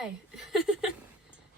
Hi.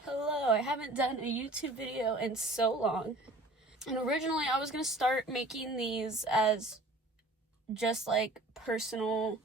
Hello, I haven't done a YouTube video in so long. And originally I was going to start making these as just like personal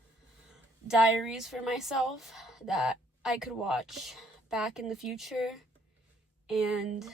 diaries for myself that I could watch back in the future and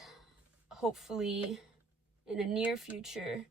hopefully in a near future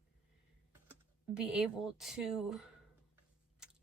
be able to,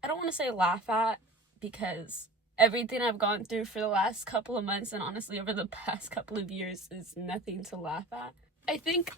I don't want to say laugh at, because everything I've gone through for the last couple of months and honestly over the past couple of years is nothing to laugh at. I think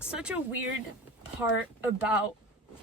such a weird part about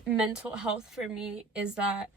mental health for me is that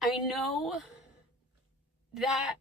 I know that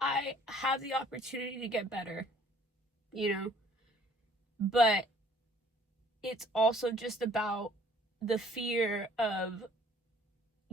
I have the opportunity to get better, but it's also just about the fear of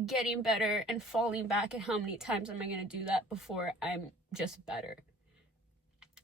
getting better and falling back, and how many times am I going to do that before I'm just better.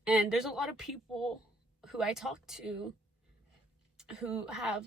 And there's a lot of people who I talk to who have,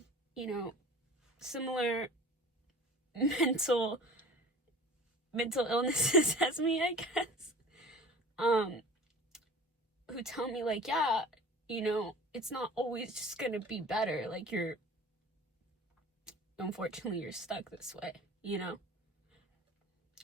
similar mental illnesses as me, I guess, who tell me like, yeah, it's not always just gonna be better. Like, unfortunately you're stuck this way,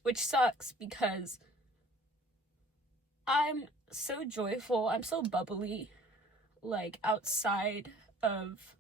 which sucks because I'm so joyful, I'm so bubbly, like, outside of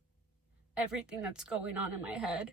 everything that's going on in my head.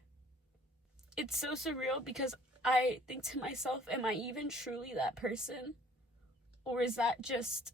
It's so surreal because I think to myself, am I even truly that person? Or is that just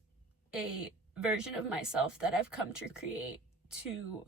a version of myself that I've come to create to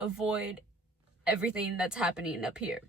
avoid everything that's happening up here?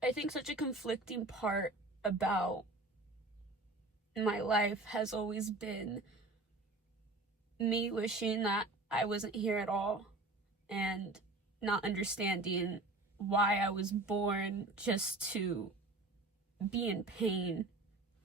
I think such a conflicting part about my life has always been me wishing that I wasn't here at all and not understanding why I was born just to be in pain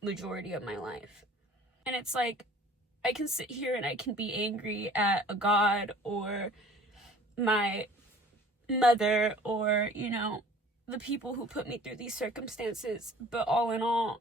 majority of my life. And it's like, I can sit here and I can be angry at a god or my mother or, the people who put me through these circumstances, but all in all,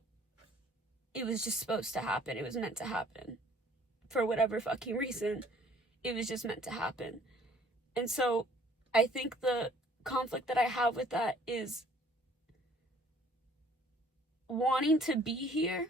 it was just supposed to happen. It was meant to happen. For whatever fucking reason, it was just meant to happen. And so I think the conflict that I have with that is wanting to be here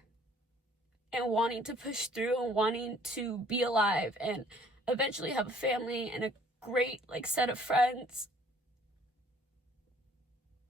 and wanting to push through and wanting to be alive and eventually have a family and a great set of friends,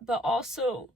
but also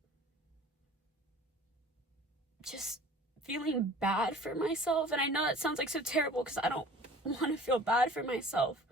just feeling bad for myself. And I know that sounds like so terrible because I don't want to feel bad for myself,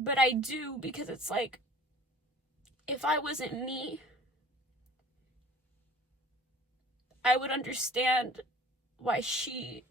but I do, because it's like, if I wasn't me, I would understand why she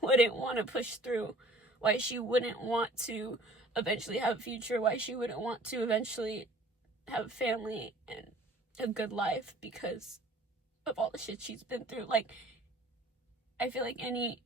wouldn't want to push through, why she wouldn't want to eventually have a future, why she wouldn't want to eventually have a family and a good life because of all the shit she's been through. Like, I feel like any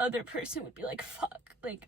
other person would be like, fuck, like,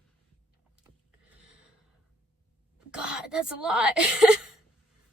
God, that's a lot.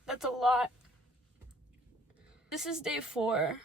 That's a lot. This is day 4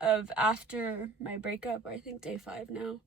of after my breakup, or I think day 5 now.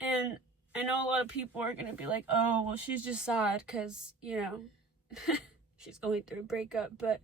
And I know a lot of people are gonna be like, oh, well, she's just sad because, she's going through a breakup. But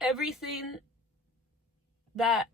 everything that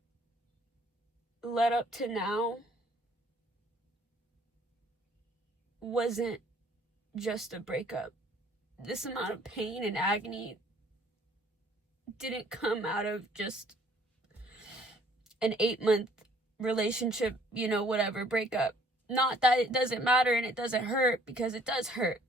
led up to now wasn't just a breakup. This amount of pain and agony didn't come out of just an 8-month relationship, whatever, breakup. Not that it doesn't matter and it doesn't hurt, because it does hurt,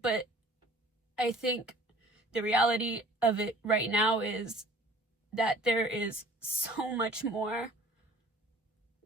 but I think the reality of it right now is that there is so much more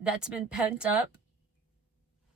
that's been pent up.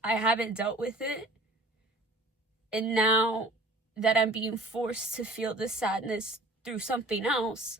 I haven't dealt with it, and now that I'm being forced to feel this sadness through something else,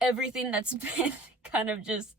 everything that's been kind of just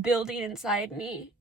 building inside me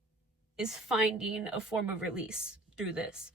is finding a form of release through this.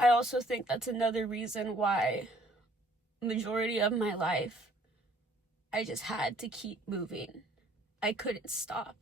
I also think that's another reason why majority of my life I just had to keep moving. I couldn't stop.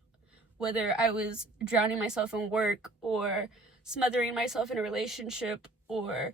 Whether I was drowning myself in work or smothering myself in a relationship or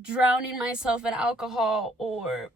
drowning myself in alcohol or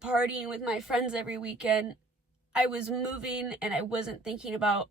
partying with my friends every weekend, I was moving and I wasn't thinking about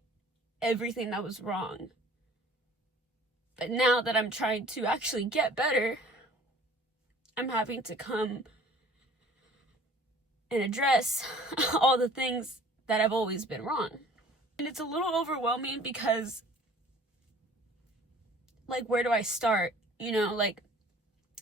everything that was wrong. But now that I'm trying to actually get better, I'm having to come and address all the things that have always been wrong. And it's a little overwhelming because, like, where do I start? You know, like,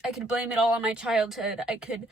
I could blame it all on my childhood. I could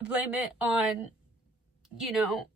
blame it on, you know,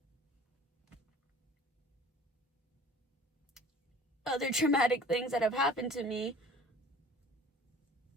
other traumatic things that have happened to me.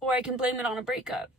Or I can blame it on a breakup.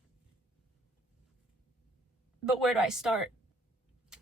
But where do I start?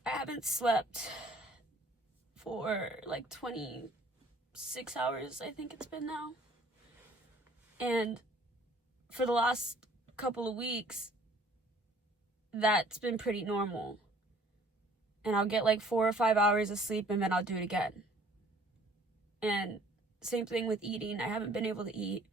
I haven't slept for like 26 hours, I think it's been now. And for the last couple of weeks, that's been pretty normal. And I'll get like 4 or 5 hours of sleep and then I'll do it again. And same thing with eating. I haven't been able to eat.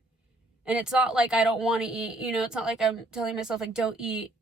And it's not like I don't want to eat, you know, it's not like I'm telling myself like don't eat.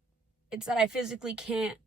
It's that I physically can't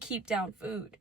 keep down food.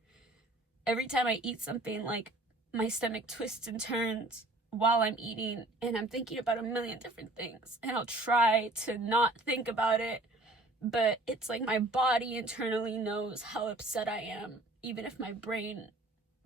Every time I eat something, like, my stomach twists and turns while I'm eating, and I'm thinking about a million different things. And I'll try to not think about it, but it's like my body internally knows how upset I am, even if my brain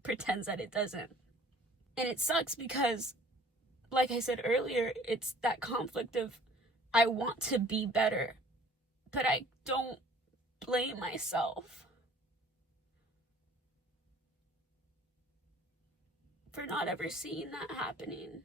pretends that it doesn't. And it sucks because, like I said earlier, it's that conflict of I want to be better, but I don't blame myself for not ever seeing that happening.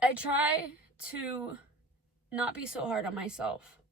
I try to not be so hard on myself.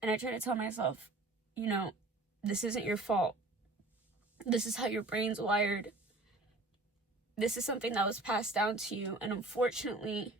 And I try to tell myself, you know, this isn't your fault. This is how your brain's wired. This is something that was passed down to you. And unfortunately,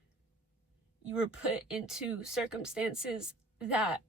you were put into circumstances that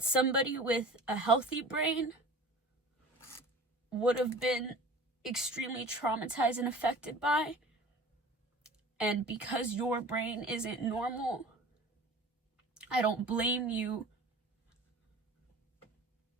somebody with a healthy brain would have been extremely traumatized and affected by. And because your brain isn't normal, I don't blame you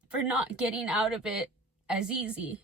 for not getting out of it as easy.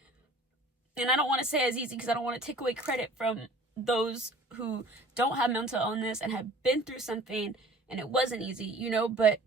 And I don't want to say as easy because I don't want to take away credit from those who don't have mental illness and have been through something and it wasn't easy, you know, but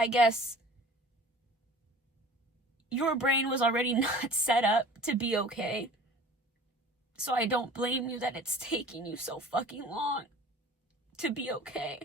I guess your brain was already not set up to be okay. So I don't blame you that it's taking you so fucking long to be okay.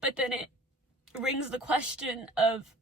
But then it rings the question of,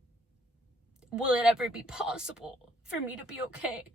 will it ever be possible for me to be okay?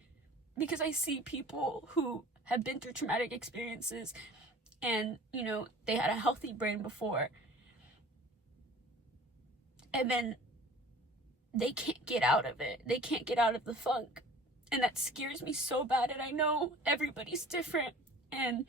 Because I see people who have been through traumatic experiences and, you know, they had a healthy brain before. And then they can't get out of it. They can't get out of the funk. And that scares me so bad. And I know everybody's different. And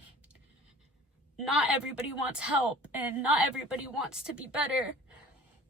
not everybody wants help. And not everybody wants to be better.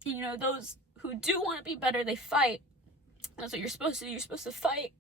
You know, those who do want to be better, they fight. That's what you're supposed to do. You're supposed to fight.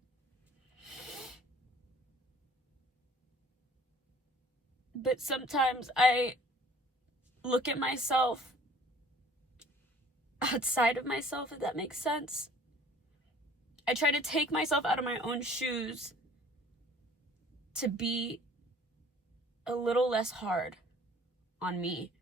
But sometimes I look at myself outside of myself, if that makes sense. I try to take myself out of my own shoes to be a little less hard on me.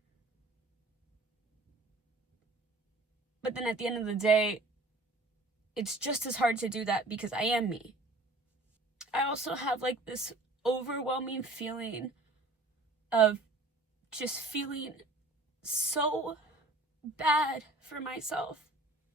But then at the end of the day, it's just as hard to do that because I am me. I also have like this overwhelming feeling of just feeling so bad for myself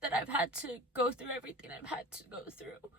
that I've had to go through everything I've had to go through.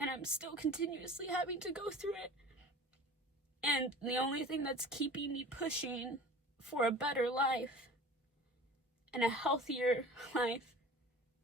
And I'm still continuously having to go through it. And the only thing that's keeping me pushing for a better life and a healthier life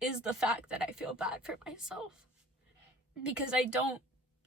is the fact that I feel bad for myself. Because I don't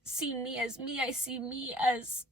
see me as me, I see me as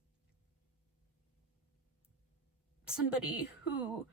somebody who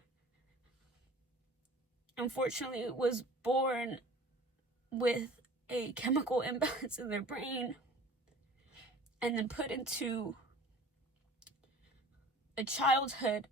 unfortunately was born with a chemical imbalance in their brain and then put into a childhood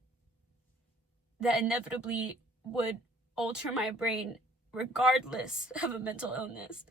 that inevitably would alter my brain regardless of a mental illness,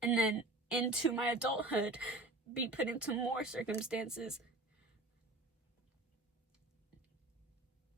and then into my adulthood be put into more circumstances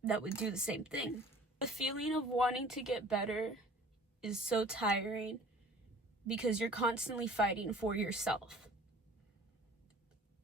that would do the same thing. The feeling of wanting to get better is so tiring because you're constantly fighting for yourself.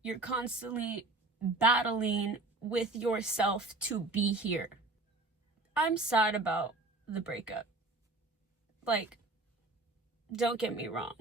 You're constantly battling with yourself to be here. I'm sad about the breakup. Like, don't get me wrong.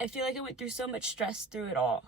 I feel like I went through so much stress through it all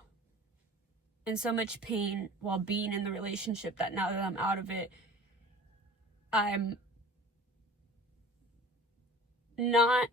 and so much pain while being in the relationship that now that I'm out of it, I'm not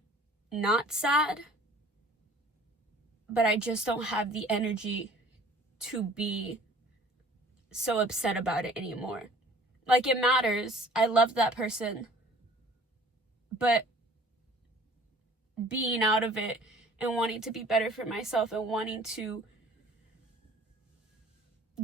sad, but I just don't have the energy to be so upset about it anymore. Like, it matters. I love that person, but being out of it and wanting to be better for myself and wanting to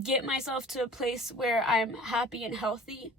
get myself to a place where I'm happy and healthy,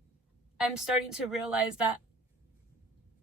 I'm starting to realize that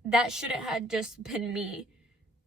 that shouldn't have just been me.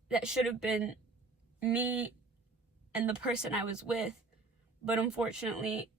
That should have been me and the person I was with. But unfortunately,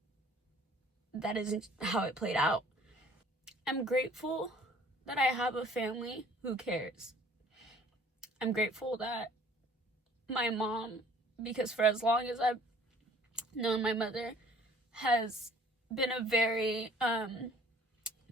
that isn't how it played out. I'm grateful that I have a family who cares. I'm grateful that my mom, because for as long as I've known my mother, has been a very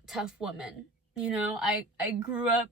tough woman. You know, I grew up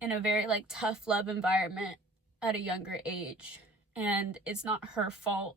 in a very tough love environment at a younger age, and it's not her fault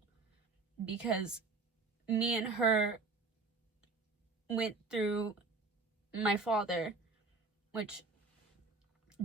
because me and her went through my father, which,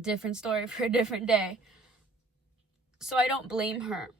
different story for a different day. So I don't blame her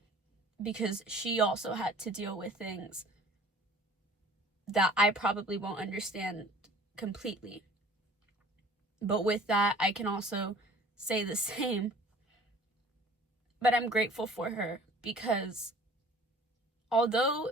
because she also had to deal with things that I probably won't understand completely. But with that, I can also say the same. But I'm grateful for her because although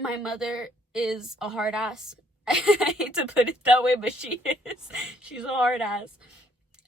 my mother is a hard ass, I hate to put it that way, but she is. She's a hard ass.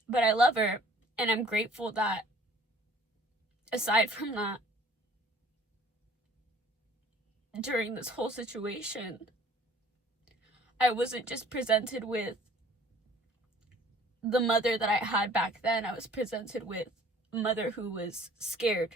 But I love her, and I'm grateful that aside from that, during this whole situation, I wasn't just presented with the mother that I had back then. I was presented with a mother who was scared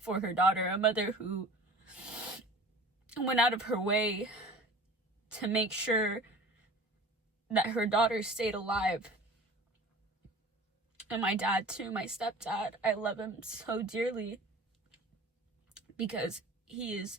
for her daughter, a mother who went out of her way to make sure that her daughter stayed alive. And my dad too, my stepdad, I love him so dearly because he is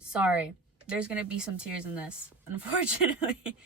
sorry, there's gonna be some tears in this, unfortunately.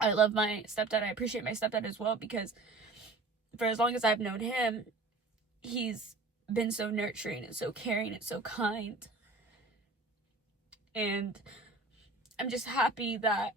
I love my stepdad. I appreciate my stepdad as well because for as long as I've known him, he's been so nurturing and so caring and so kind. And I'm just happy that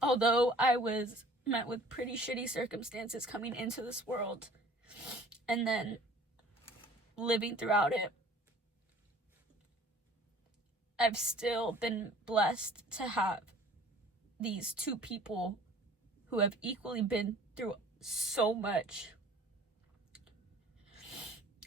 although I was met with pretty shitty circumstances coming into this world and then living throughout it, I've still been blessed to have these two people who have equally been through so much.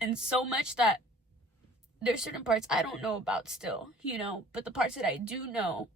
And so much that there's certain parts I don't know about still, you know, but the parts that I do know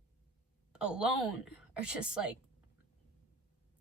alone are just like,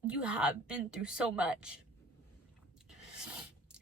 you have been through so much.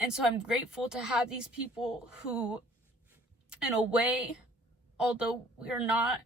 And so I'm grateful to have these people who, in a way, although we're not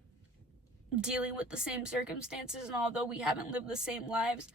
dealing with the same circumstances and although we haven't lived the same lives,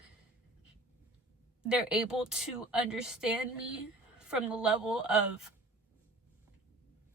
they're able to understand me from the level of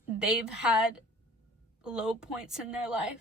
they've had low points in their life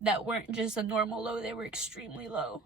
that weren't just a normal low, they were extremely low.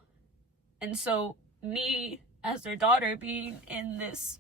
And so me, as their daughter, being in this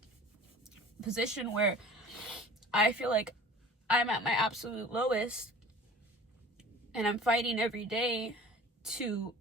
position where I feel like I'm at my absolute lowest and I'm fighting every day to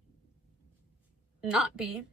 not be,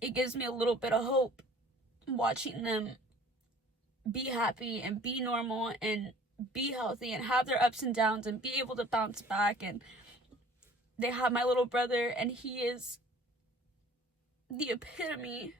it gives me a little bit of hope watching them be happy and be normal and be healthy and have their ups and downs and be able to bounce back. And they have my little brother, and he is the epitome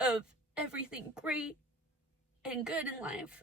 of everything great and good in life,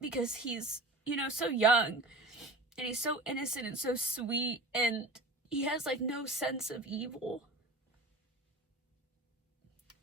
because he's, so young and he's so innocent and so sweet, and he has like no sense of evil.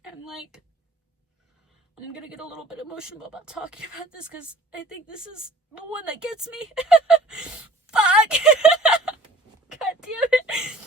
And like, I'm gonna get a little bit emotional about talking about this because I think this is the one that gets me. Fuck. God damn it.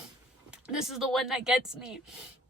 This is the one that gets me.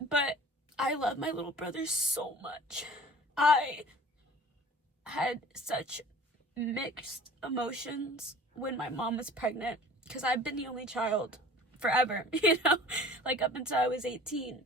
But I love my little brother so much. I had such mixed emotions when my mom was pregnant, because I've been the only child forever, like up until I was 18.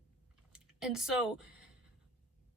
And so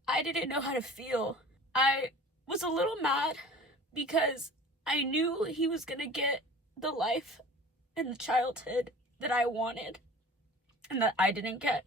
I didn't know how to feel. I was a little mad because I knew he was gonna get the life and the childhood that I wanted and that I didn't get.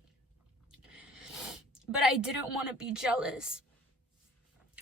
But I didn't want to be jealous.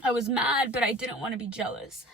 I was mad, but I didn't want to be jealous.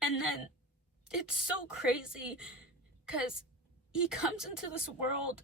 And then it's so crazy because he comes into this world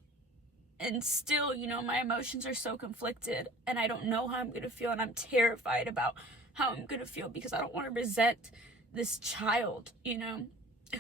and still, my emotions are so conflicted and I don't know how I'm going to feel, and I'm terrified about how I'm going to feel because I don't want to resent this child,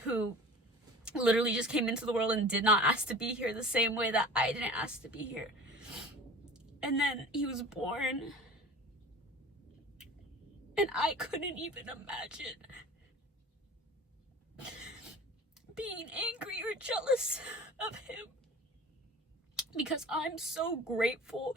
who literally just came into the world and did not ask to be here the same way that I didn't ask to be here. And then he was born and I couldn't even imagine being angry or jealous of him, because I'm so grateful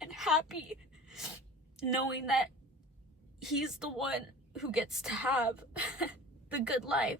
and happy knowing that he's the one who gets to have the good life.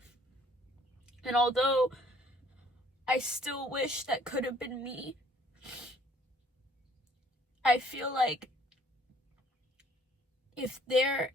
And although I still wish that could have been me, I feel like if there,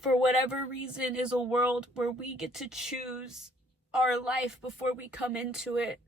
for whatever reason, is a world where we get to choose our life before we come into it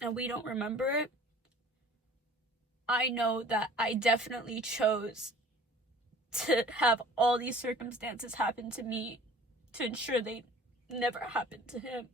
and we don't remember it, I know that I definitely chose to have all these circumstances happen to me to ensure they never happened to him.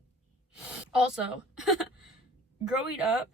Also, growing up,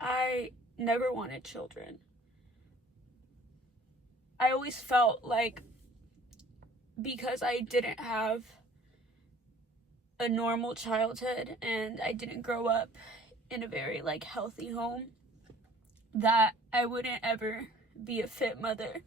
I never wanted children. I always felt like because I didn't have a normal childhood and I didn't grow up in a very healthy home, that I wouldn't ever be a fit mother.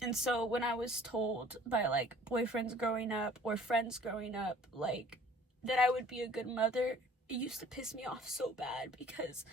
And so when I was told by boyfriends growing up or friends growing up that I would be a good mother, it used to piss me off so bad, because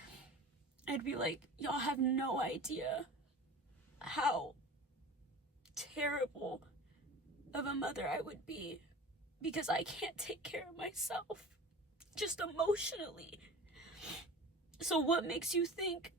I'd be like, y'all have no idea how terrible of a mother I would be, because I can't take care of myself, just emotionally. So what makes you think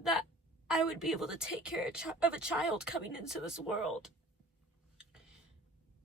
that I would be able to take care of a child coming into this world?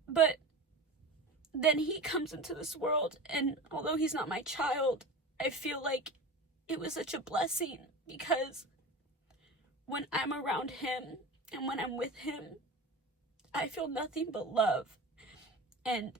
But then he comes into this world, and although he's not my child, I feel like it was such a blessing, because when I'm around him and when I'm with him, I feel nothing but love. And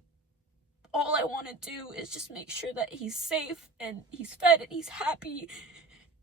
all I want to do is just make sure that he's safe and he's fed and he's happy,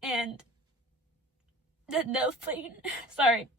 and that nothing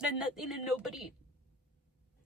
and nobody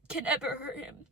can ever hurt him.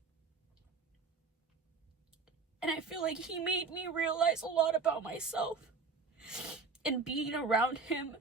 And I feel like he made me realize a lot about myself. And being around him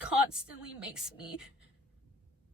constantly makes me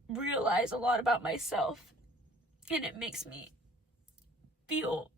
realize a lot about myself. And it makes me feel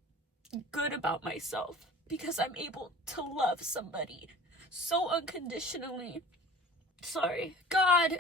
good about myself, because I'm able to love somebody so unconditionally. Sorry. God.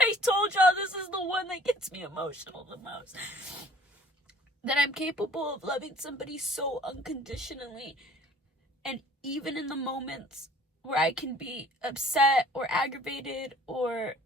I told y'all this is the one that gets me emotional the most. That I'm capable of loving somebody so unconditionally. And even in the moments where I can be upset or aggravated or,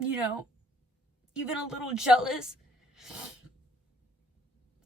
even a little jealous,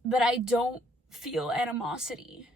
but I don't feel animosity,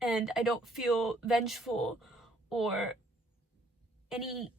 and I don't feel vengeful or any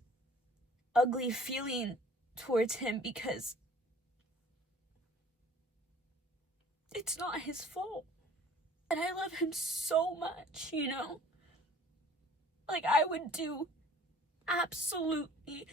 ugly feeling towards him, because it's not his fault. And I love him so much, you know? Like, I would do absolutely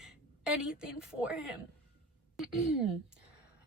anything for him.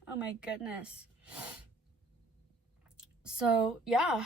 Oh my goodness. So, yeah.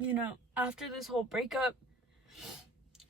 You know, after this whole breakup,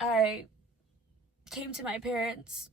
I came to my parents,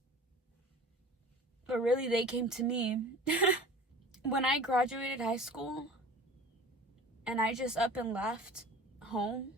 but really they came to me. When I graduated high school and I just up and left home,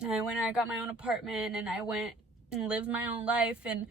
and I got my own apartment and I went and lived my own life, and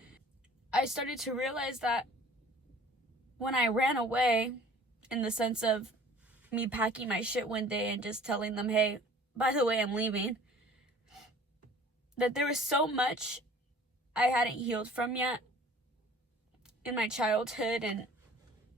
I started to realize that when I ran away, in the sense of me packing my shit one day and just telling them, hey, by the way, I'm leaving, that there was so much I hadn't healed from yet in my childhood and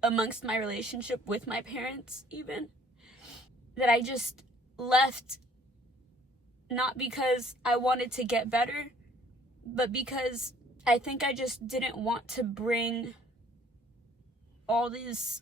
amongst my relationship with my parents, even, that I just left, not because I wanted to get better, but because I think I just didn't want to bring all this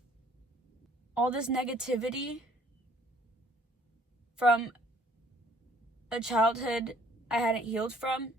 negativity from a childhood I hadn't healed from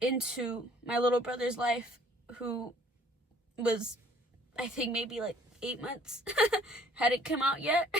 into my little brother's life, who was, I think, maybe like 8 months, hadn't come out yet.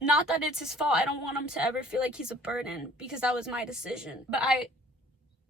Not that it's his fault. I don't want him to ever feel like he's a burden, because that was my decision. But I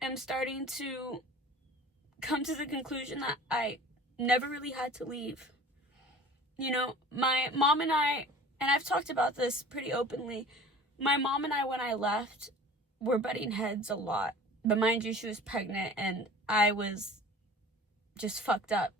am starting to come to the conclusion that I never really had to leave. You know, my mom and I've talked about this pretty openly, my mom and I, when I left, were butting heads a lot. But mind you, she was pregnant and I was just fucked up.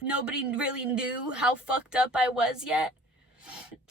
Nobody really knew how fucked up I was yet.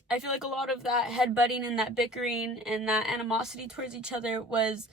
I feel like a lot of that headbutting and that bickering and that animosity towards each other was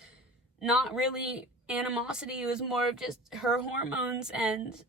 not really animosity. It was more of just her hormones, and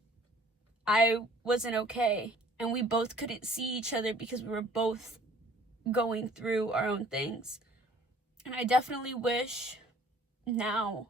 I wasn't okay. And we both couldn't see each other because we were both going through our own things. And I definitely wish now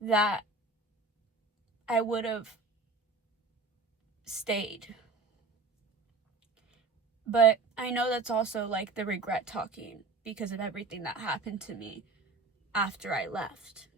that I would have stayed. But I know that's also like the regret talking, because of everything that happened to me after I left.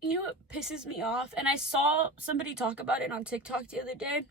You know what pisses me off? And I saw somebody talk about it on TikTok the other day,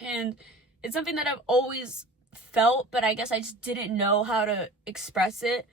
and it's something that I've always felt, but I guess I just didn't know how to express it.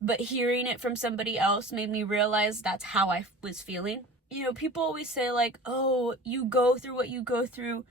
But hearing it from somebody else made me realize that's how I was feeling. You know, people always say like, oh, you go through what you go through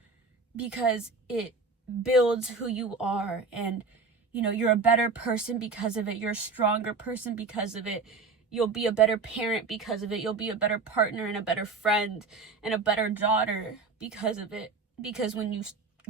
because it builds who you are, and you know, you're a better person because of it, you're a stronger person because of it, you'll be a better parent because of it, you'll be a better partner and a better friend and a better daughter because of it, because when you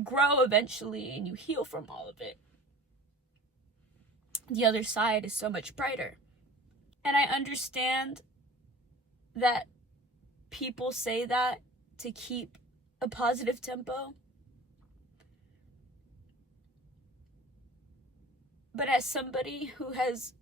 grow eventually and you heal from all of it, the other side is so much brighter. And I understand that people say that to keep a positive tempo, but as somebody who has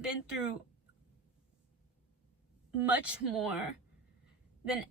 been through much more than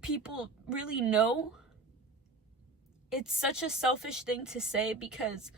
people really know, it's such a selfish thing to say, because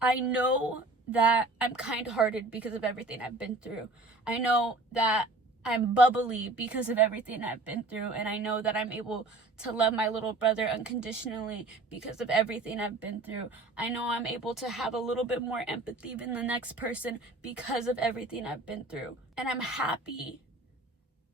I know that I'm kind-hearted because of everything I've been through. I know that I'm bubbly because of everything I've been through, and I know that I'm able to love my little brother unconditionally because of everything I've been through. I know I'm able to have a little bit more empathy than the next person because of everything I've been through. And I'm happy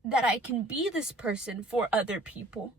that I can be this person for other people.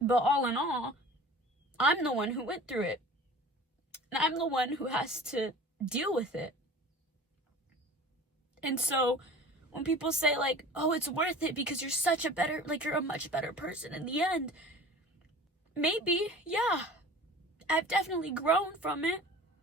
But all in all, I'm the one who went through it. And I'm the one who has to deal with it. And so when people say like, oh, it's worth it because you're such a better, like you're a much better person in the end, maybe, yeah, I've definitely grown from it,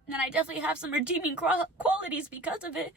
and I definitely have some redeeming qualities because of it,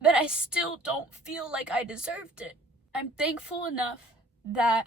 but I still don't feel like I deserved it. I'm thankful enough that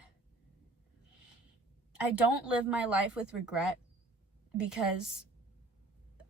I don't live my life with regret, because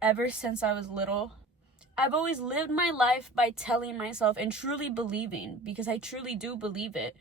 ever since I was little, I've always lived my life by telling myself and truly believing, because I truly do believe it,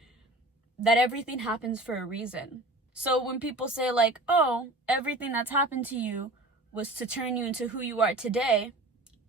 that everything happens for a reason. So when people say like, oh, everything that's happened to you was to turn you into who you are today,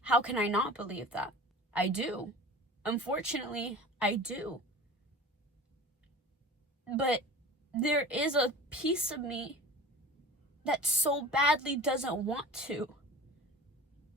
how can I not believe that? I do. Unfortunately, I do. But there is a piece of me that so badly doesn't want to,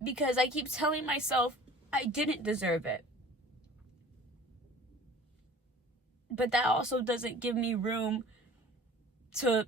because I keep telling myself I didn't deserve it. But that also doesn't give me room to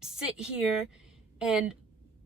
sit here and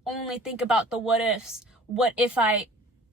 only think about the what ifs. What if I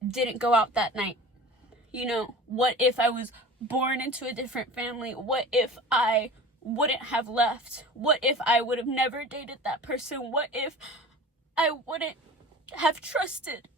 didn't go out that night? You know, what if I was born into a different family? What if I wouldn't have left? What if I would have never dated that person? What if I wouldn't have trusted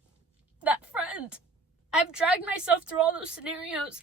that friend? I've dragged myself through all those scenarios,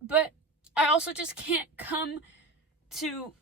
but I also just can't come to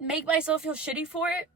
make myself feel shitty for it,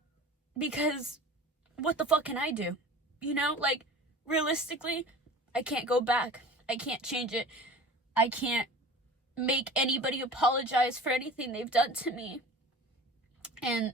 because what the fuck can I do? You know, like, realistically, I can't go back. I can't change it. I can't make anybody apologize for anything they've done to me. And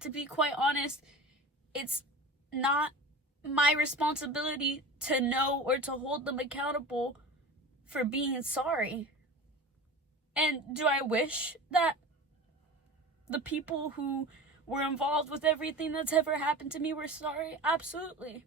to be quite honest, it's not my responsibility to know or to hold them accountable for being sorry. And do I wish that the people who were involved with everything that's ever happened to me were sorry? Absolutely.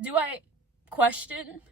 Do I question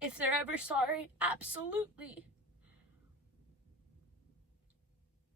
if they're ever sorry? Absolutely.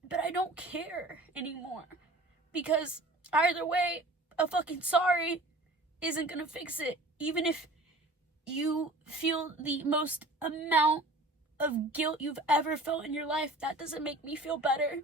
But I don't care anymore, because either way, a fucking sorry isn't gonna fix it. Even if you feel the most amount of guilt you've ever felt in your life, that doesn't make me feel better.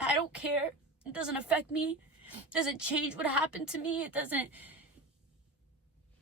I don't care. It doesn't affect me. It doesn't change what happened to me. It doesn't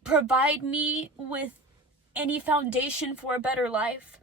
provide me with any foundation for a better life.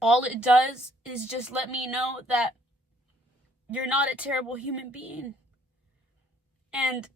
All it does is just let me know that you're not a terrible human being. And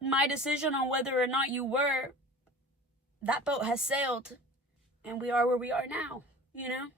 my decision on whether or not you were, that boat has sailed, and we are where we are now, you know?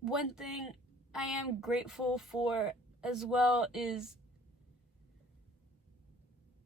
One thing I am grateful for as well is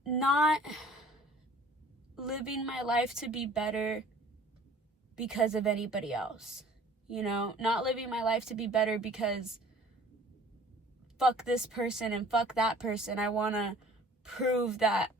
not living my life to be better because of anybody else. You know, not living my life to be better because fuck this person and fuck that person. I want to prove that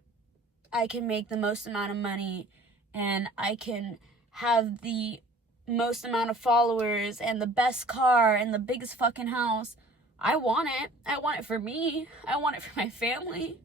I can make the most amount of money and I can have the most amount of followers and the best car and the biggest fucking house. I want it. I want it for me. I want it for my family.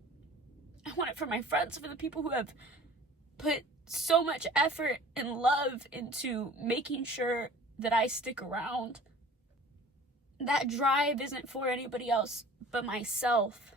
I want it for my friends, for the people who have put so much effort and love into making sure that I stick around. That drive isn't for anybody else but myself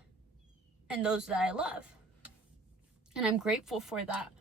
and those that I love. And I'm grateful for that,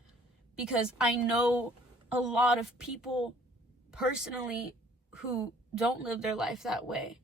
because I know a lot of people personally who don't live their life that way.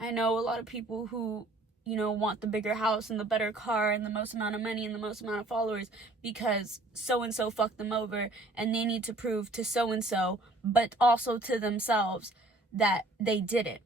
I know a lot of people who, you know, want the bigger house and the better car and the most amount of money and the most amount of followers because so-and-so fucked them over and they need to prove to so-and-so, but also to themselves, that they didn't.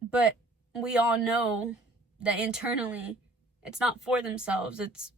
But we all know that internally it's not for themselves. It's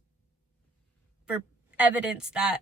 for evidence that,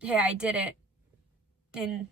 hey, I did it, and,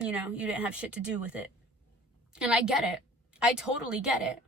you know, you didn't have shit to do with it. And I get it. I totally get it.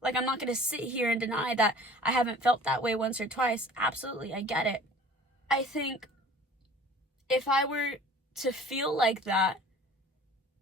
Like, I'm not going to sit here and deny that I haven't felt that way once or twice. Absolutely, I get it. I think if I were to feel like that,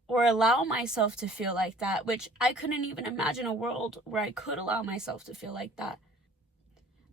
or allow myself to feel like that, which I couldn't even imagine a world where I could allow myself to feel like that,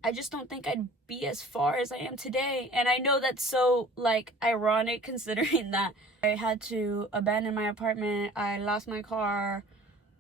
I just don't think I'd be as far as I am today. And I know that's so, like, ironic considering that I had to abandon my apartment, I lost my car,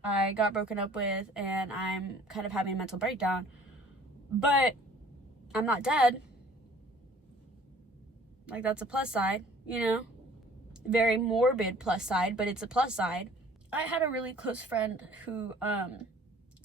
I got broken up with, and I'm kind of having a mental breakdown. But I'm not dead. Like, that's a plus side, you know? Very morbid plus side, but it's a plus side. I had a really close friend who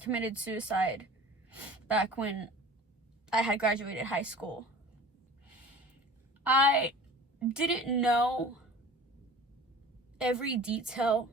committed suicide back when I had graduated high school. I didn't know every detail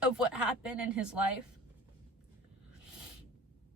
of what happened in his life,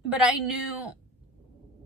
but I knew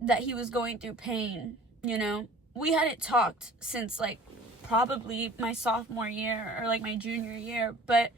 that he was going through pain, you know. We hadn't talked since like probably my sophomore year or like my junior year, but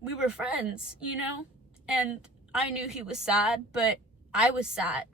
we were friends, you know, and I knew he was sad, but I was sad.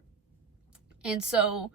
And so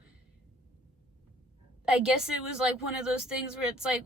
I guess it was like one of those things where it's like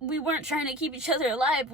we weren't trying to keep each other alive.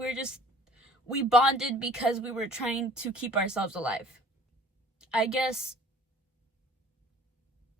We bonded because we were trying to keep ourselves alive. I guess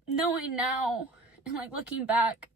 knowing now and like looking back,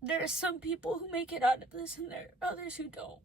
there are some people who make it out of this and there are others who don't.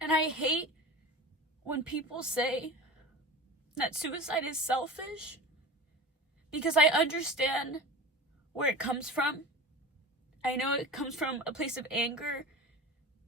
And I hate when people say that suicide is selfish, because I understand where it comes from. I know it comes from a place of anger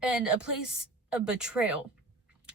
and a place of betrayal.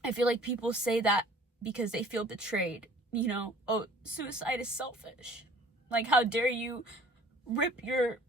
I feel like people say that because they feel betrayed. You know, oh, suicide is selfish. Like, how dare you rip your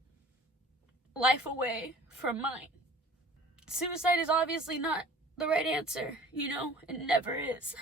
life away from mine? Suicide is obviously not the right answer, you know? It never is.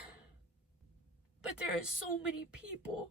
But there are so many people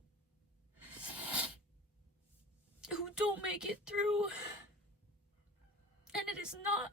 who don't make it through, and it is not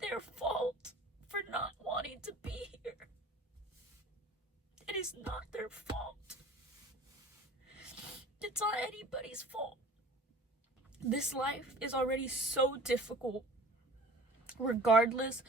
their fault for not wanting to be here. It is not their fault. It's not anybody's fault. This life is already so difficult, regardless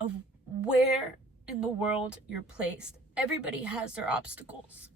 of where in the world you're placed. Everybody has their obstacles.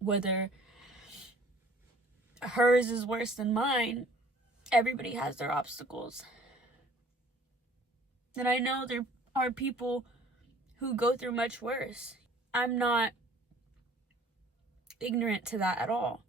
Whether hers is worse than mine, everybody has their obstacles. And I know there are people who go through much worse. I'm not ignorant to that at all.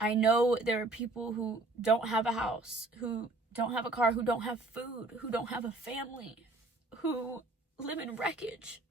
I know there are people who don't have a house, who don't have a car, who don't have food, who don't have a family, who live in wreckage.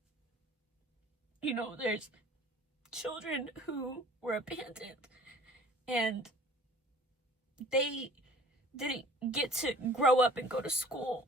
You know, there's children who were abandoned and they didn't get to grow up and go to school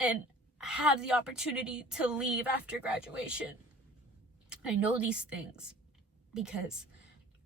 and have the opportunity to leave after graduation. I know these things because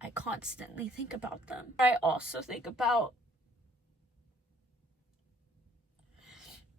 I constantly think about them. I also think about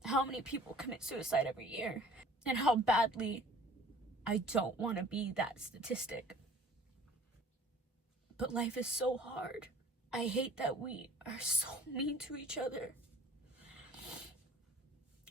how many people commit suicide every year and how badly I don't want to be that statistic. But life is so hard. I hate that we are so mean to each other.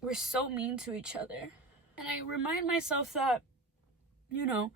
We're so mean to each other. And I remind myself that, you know,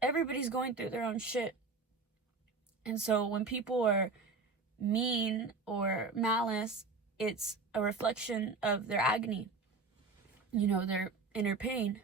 everybody's going through their own shit. And so when people are mean or malice, it's a reflection of their agony, you know, their inner pain.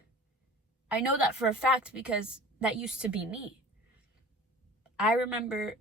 I know that for a fact because that used to be me. I remember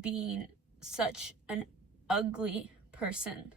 being such an ugly person.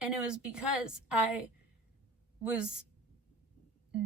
And it was because I was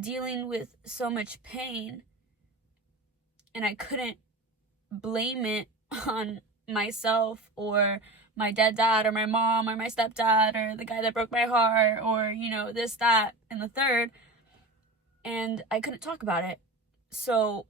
dealing with so much pain and I couldn't blame it on myself or my dead dad or my mom or my stepdad or the guy that broke my heart or, you know, this, that, and the third. And I couldn't talk about it. So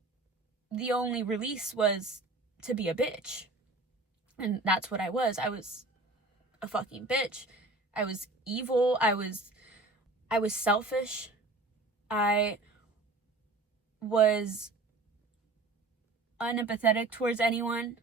the only release was to be a bitch. And that's what I was. I was a fucking bitch. I was evil. I was selfish. I was unempathetic towards anyone.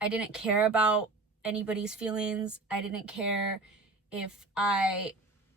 I didn't care about anybody's feelings. I didn't care if I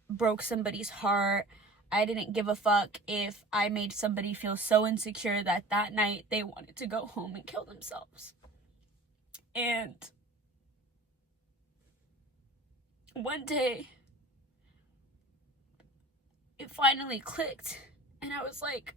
broke somebody's heart. I didn't give a fuck if I made somebody feel so insecure that that night they wanted to go home and kill themselves. And one day, it finally clicked, and I was like,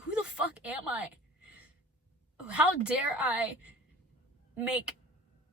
who the fuck am I? How dare I make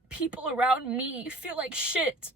people around me feel like shit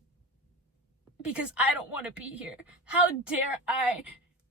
because I don't want to be here? How dare I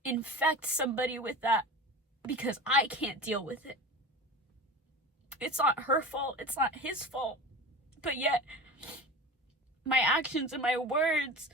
infect somebody with that because I can't deal with it. It's not her fault, it's not his fault. But yet, my actions and my words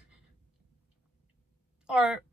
are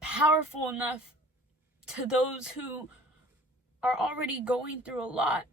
powerful enough to those who are already going through a lot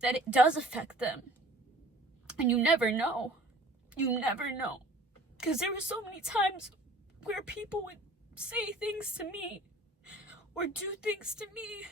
that it does affect them. And you never know. You never know. Because there were so many times where people would say things to me or do things to me,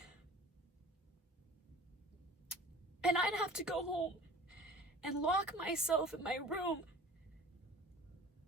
and I'd have to go home and lock myself in my room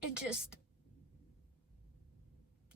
and just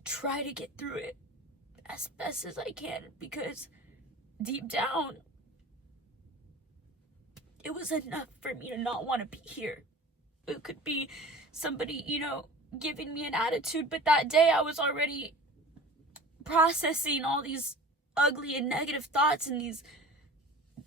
try to get through it as best as I can, because deep down, it was enough for me to not want to be here. It could be somebody, giving me an attitude, but that day I was already processing all these ugly and negative thoughts and these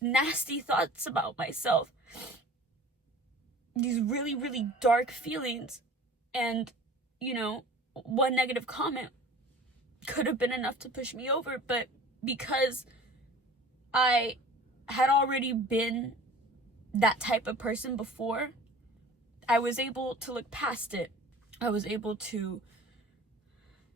nasty thoughts about myself. These really, really dark feelings. And, one negative comment could have been enough to push me over, but because I had already been that type of person before, I was able to look past it. I was able to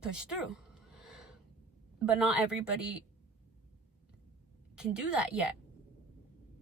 push through. But not everybody can do that yet.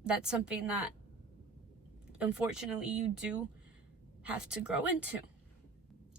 That's something that, unfortunately, you do have to grow into.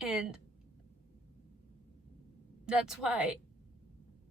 And that's why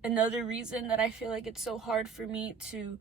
another reason that I feel like it's so hard for me to,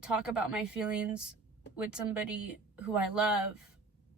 talk about my feelings with somebody who I love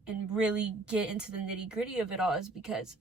and really get into the nitty-gritty of it all is because,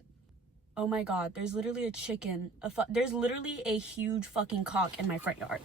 oh my God, there's literally a chicken. There's literally a huge fucking cock in my front yard.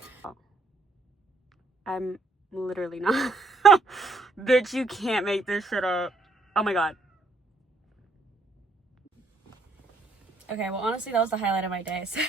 I'm literally not. Bitch, you can't make this shit up. Oh my God. Okay, well, honestly, that was the highlight of my day. So,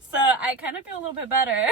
so I kind of feel a little bit better.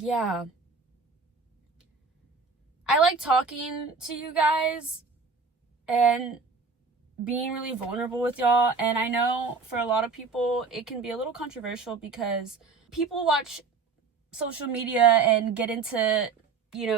Yeah. I like talking to you guys and being really vulnerable with y'all. And I know for a lot of people, it can be a little controversial because people watch social media and get into,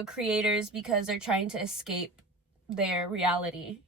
creators because they're trying to escape their reality,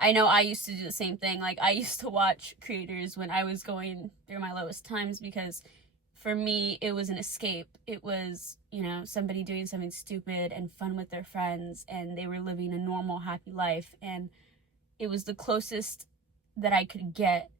I know I used to do the same thing. Like, I used to watch creators when I was going through my lowest times because for me, it was an escape. It was, somebody doing something stupid and fun with their friends, and they were living a normal, happy life. And it was the closest that I could get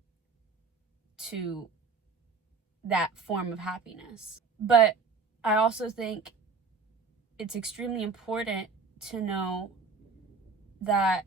to that form of happiness. But I also think it's extremely important to know that,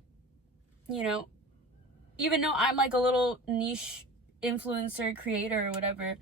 even though I'm like a little niche influencer, creator, or whatever,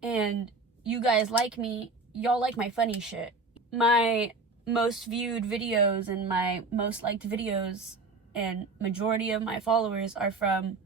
and you guys like me, y'all like my funny shit. My most viewed videos and my most liked videos and majority of my followers are from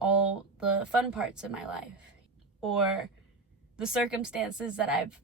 all the fun parts of my life or the circumstances that I've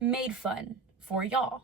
made fun for y'all.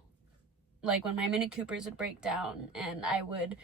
Like when my Mini Coopers would break down and I would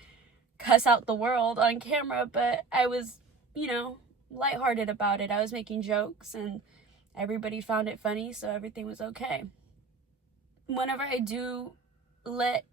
cuss out the world on camera, but I was, lighthearted about it. I was making jokes and everybody found it funny, so everything was okay. Whenever I do let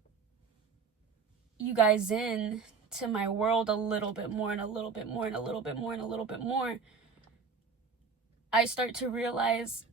you guys in to my world a little bit more and a little bit more and a little bit more and a little bit more, I start to realize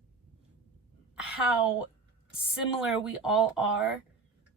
how similar we all are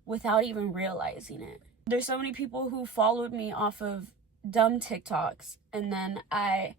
without even realizing it. There's so many people who followed me off of dumb TikToks, and then I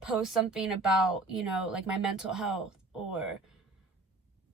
post something about, like my mental health or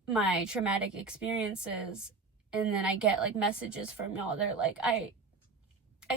my traumatic experiences, and then I get like messages from y'all. They're like, I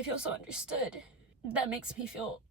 feel so understood. That makes me feel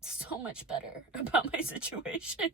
so much better about my situation.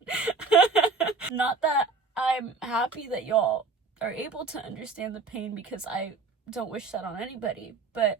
Not that I'm happy that y'all are able to understand the pain, because I don't wish that on anybody, but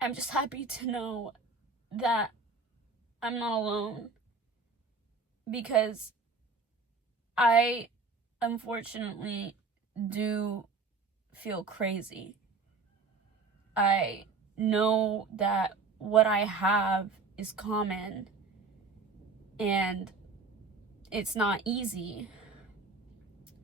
I'm just happy to know that I'm not alone, because I unfortunately do feel crazy I know that what I have is common and it's not easy.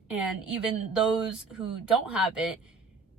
And even those who don't have it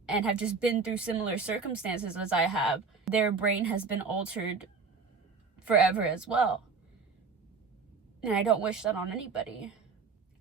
and have just been through similar circumstances as I have, their brain has been altered forever as well. And I don't wish that on anybody.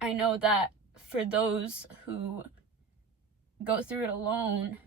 I know that for those who go through it alone,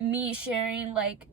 me sharing like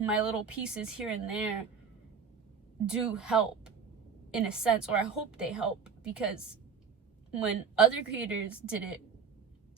my little pieces here and there do help in a sense, or I hope they help, because when other creators did it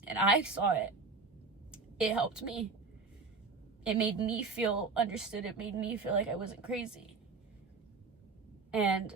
and I saw it, it helped me. It made me feel understood. It made me feel like I wasn't crazy. And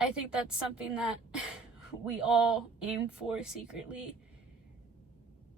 I think that's something that we all aim for secretly,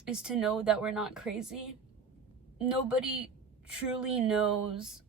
is to know that we're not crazy. Nobody truly knows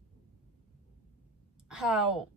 how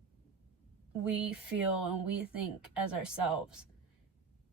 we feel and we think as ourselves.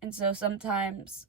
And so sometimes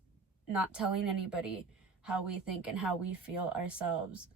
not telling anybody how we think and how we feel ourselves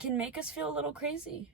can make us feel a little crazy,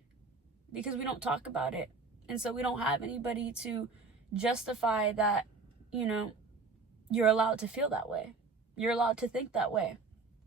because we don't talk about it. And so we don't have anybody to justify that, you're allowed to feel that way. You're allowed to think that way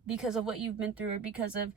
because of what you've been through or because of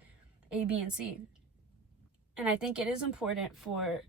A, B, and C. And I think it is important for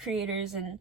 creators and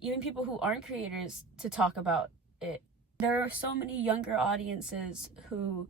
even people who aren't creators to talk about it. There are so many younger audiences who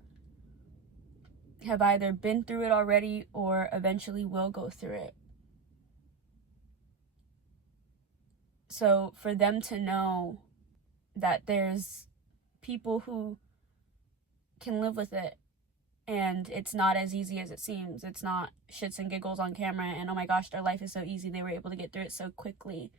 have either been through it already or eventually will go through it. So for them to know that there's people who can live with it and it's not as easy as it seems. It's not shits and giggles on camera and oh my gosh, their life is so easy, they were able to get through it so quickly.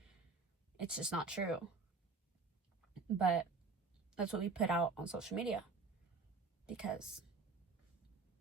It's just not true. But that's what we put out on social media, because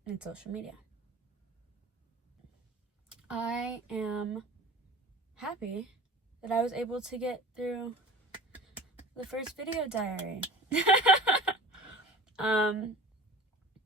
in social media. I am happy that I was able to get through the first video diary.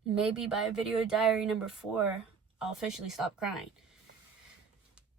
Maybe by video diary number 4, I'll officially stop crying.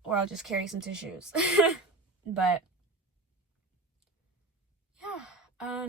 Or I'll just carry some tissues. But yeah,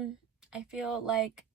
I feel like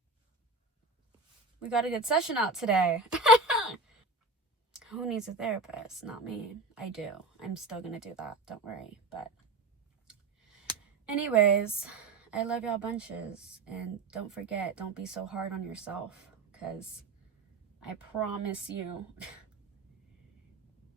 we got a good session out today. Who needs a therapist? Not me. I do. I'm still gonna do that. Don't worry. But anyways, I love y'all bunches. And don't forget, don't be so hard on yourself. Because I promise you,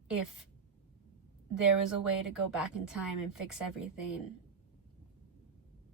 if there was a way to go back in time and fix everything,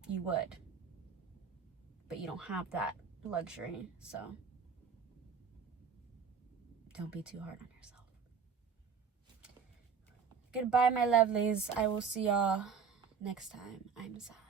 you would. But you don't have that luxury. So don't be too hard on yourself. Goodbye, my lovelies. I will see y'all next time. I'm Zah.